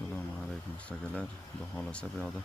Assalomu alaykum ustakalar. Xudo xolasa bu yoqda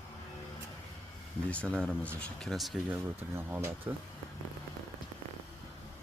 lisalarimiz o'sha kraskaga o'tilgan holati.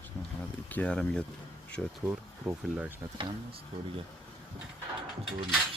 Shunaqa 2,5 ga o'sha to'r profillar ishlatganmiz. To'riga to'rlik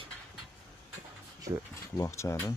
o'sha quloqchali.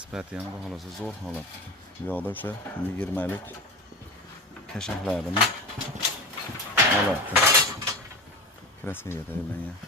Sifati ham xudo xolasa zo'r holat. Bu yoqda o'sha 20 lik kashaflarini holati. Kraskaga tayyorlangan.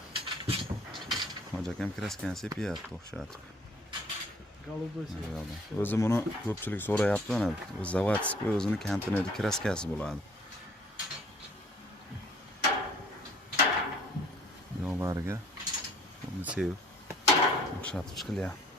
Hojam kraskani sepyapti o'xshatib. O'zi buni ko'pchilik so'rayapti, mana zavodskiy o'zini kontenerli kraskasi bo'ladi. Yo'llariga buni sevib o'xshatib chiqilyapti.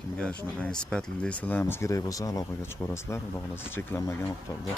Kimga shunaqa sifatli lisalarimiz kerak bo'lsa aloqaga chiqarasizlar. Xudo xolasa cheklanmagan miqdorda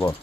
bor.